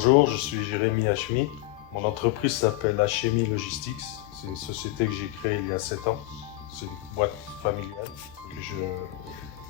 Bonjour, je suis Jérémy Hachmi. Mon entreprise s'appelle Hachmi Logistics. C'est une société que j'ai créée il y a 7 ans. C'est une boîte familiale que je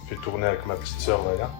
fais tourner avec ma petite sœur Vaya.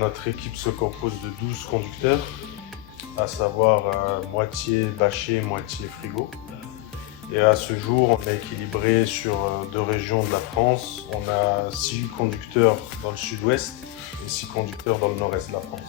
Notre équipe se compose de 12 conducteurs, à savoir moitié bâché, moitié frigo. Et à ce jour, on est équilibré sur 2 régions de la France. On a 6 conducteurs dans le sud-ouest et 6 conducteurs dans le nord-est de la France.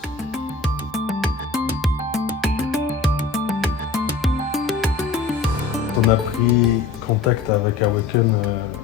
On a pris contact avec Awaken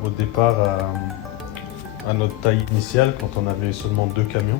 au départ à notre taille initiale, quand on avait seulement 2 camions.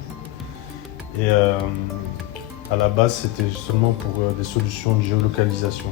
Et à la base, c'était seulement pour des solutions de géolocalisation.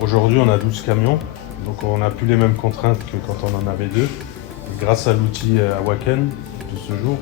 Aujourd'hui, on a 12 camions, donc on n'a plus les mêmes contraintes que quand on en avait 2. Grâce à l'outil Awaken de ce jour,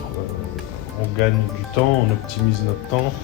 on gagne du temps, on optimise notre temps,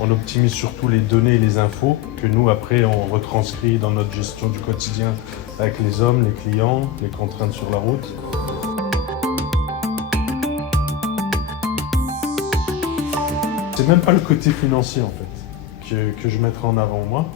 on optimise surtout les données et les infos que nous, après, on retranscrit dans notre gestion du quotidien avec les hommes, les clients, les contraintes sur la route. C'est même pas le côté financier en fait que je mettrai en avant moi,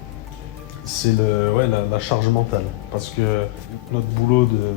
c'est la charge mentale. Parce que notre boulot de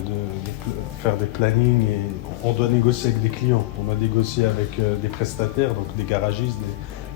faire des plannings, et on doit négocier avec des clients, on doit négocier avec des prestataires, donc des garagistes,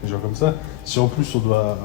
des gens comme ça. Si en plus on doit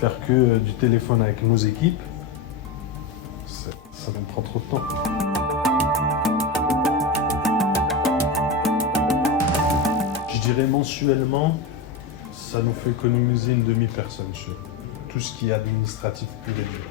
faire que du téléphone avec nos équipes, ça nous prend trop de temps. Je dirais mensuellement, ça nous fait économiser une demi-personne sur tout ce qui est administratif pur et dur.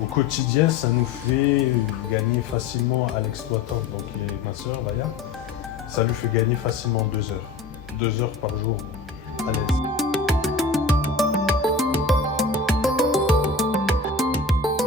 Au quotidien, ça nous fait gagner facilement à l'exploitant, donc ma sœur Vaya, ça lui fait gagner facilement 2 heures. 2 heures par jour, à l'aise.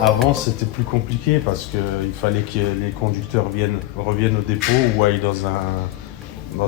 Avant, c'était plus compliqué parce qu'il fallait que les conducteurs reviennent au dépôt ou aillent dans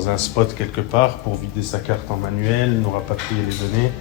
un spot quelque part pour vider sa carte en manuel, nous rapatrier les données.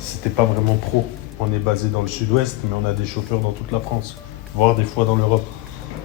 C'était pas vraiment pro. On est basé dans le sud-ouest, mais on a des chauffeurs dans toute la France, voire des fois dans l'Europe.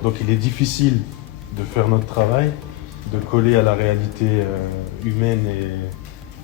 Donc il est difficile de faire notre travail, de coller à la réalité humaine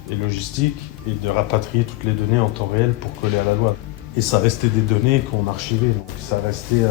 et logistique et de rapatrier toutes les données en temps réel pour coller à la loi. Et ça restait des données qu'on archivait, donc ça restait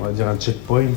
on va dire un checkpoint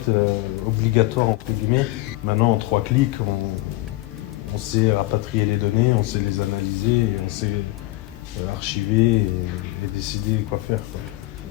obligatoire entre guillemets. Maintenant en 3 clics, on sait rapatrier les données, on sait les analyser et on sait archiver et décider quoi faire.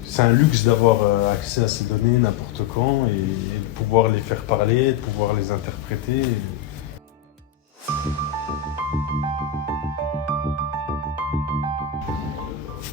C'est un luxe d'avoir accès à ces données n'importe quand et de pouvoir les faire parler, de pouvoir les interpréter.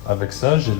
Avec ça, j'ai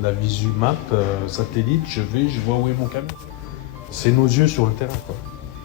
la visu map satellite, je vois où est mon camion. C'est nos yeux sur le terrain, quoi.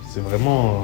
C'est vraiment...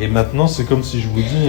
Et maintenant, c'est comme si je vous dis,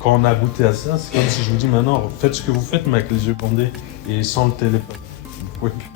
quand on a goûté à ça, c'est comme si je vous dis maintenant, faites ce que vous faites, mais avec les yeux bandés et sans le téléphone. Vous pouvez plus.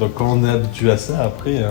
Donc quand on est habitué à ça, après,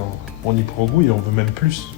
on y prend goût et on veut même plus.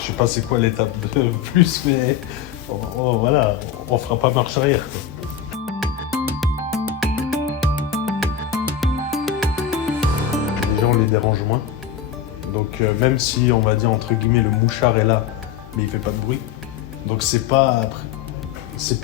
Je sais pas c'est quoi l'étape de plus, mais voilà, on fera pas marche arrière, quoi. Les gens, on les dérange moins. Donc même si, on va dire, entre guillemets, le mouchard est là, mais il fait pas de bruit. Donc c'est pas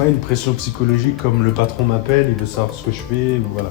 une pression psychologique comme le patron m'appelle, il veut savoir ce que je fais, voilà.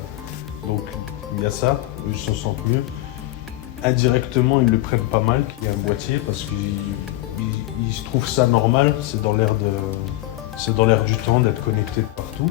Donc il y a ça, eux ils se sentent mieux. Indirectement, ils le prennent pas mal qu'il y ait un boîtier parce qu'ils se trouvent ça normal, c'est dans l'air du temps d'être connecté de partout.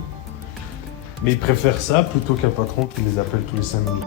Mais ils préfèrent ça plutôt qu'un patron qui les appelle tous les 5 minutes.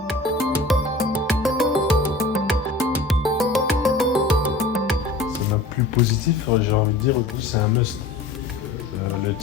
C'est même plus positif, j'ai envie de dire, c'est un must. Le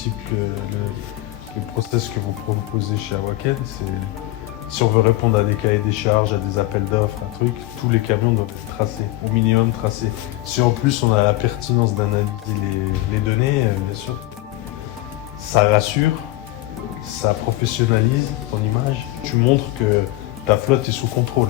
process que vous proposez chez Awaken, c'est si on veut répondre à des cahiers des charges, à des appels d'offres, un truc, tous les camions doivent être tracés, au minimum tracés. Si en plus on a la pertinence d'analyser les données, bien sûr, ça rassure, ça professionnalise ton image. Tu montres que ta flotte est sous contrôle.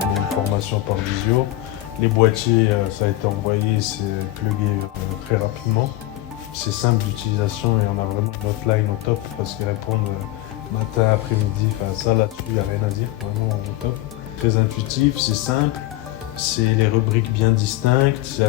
Il y a une formation par visio. Les boîtiers, ça a été envoyé, c'est plugué très rapidement. C'est simple d'utilisation et on a vraiment une hotline au top parce qu'ils répondent matin, après-midi. Enfin, ça là-dessus, il n'y a rien à dire, vraiment au top. Très intuitif, c'est simple, c'est les rubriques bien distinctes.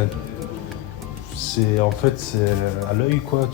En fait, c'est à l'œil, quoi.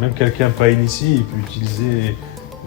Même quelqu'un pas initié, il peut utiliser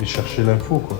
et chercher l'info, quoi.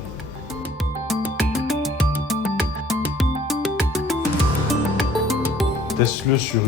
Teste-le sur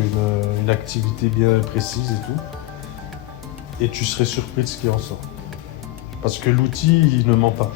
une activité bien précise et tout, et tu serais surpris de ce qui en sort. Parce que l'outil, il ne ment pas.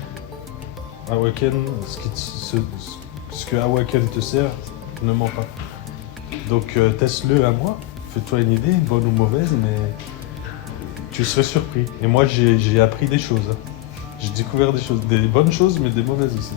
Awaken, ce que Awaken te sert, ne ment pas. Donc teste-le à moi, fais-toi une idée, bonne ou mauvaise, mais tu serais surpris. Et moi, j'ai appris des choses. J'ai découvert des choses, des bonnes choses, mais des mauvaises aussi.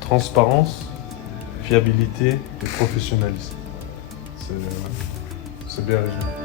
Transparence, fiabilité et professionnalisme. C'est bien résumé.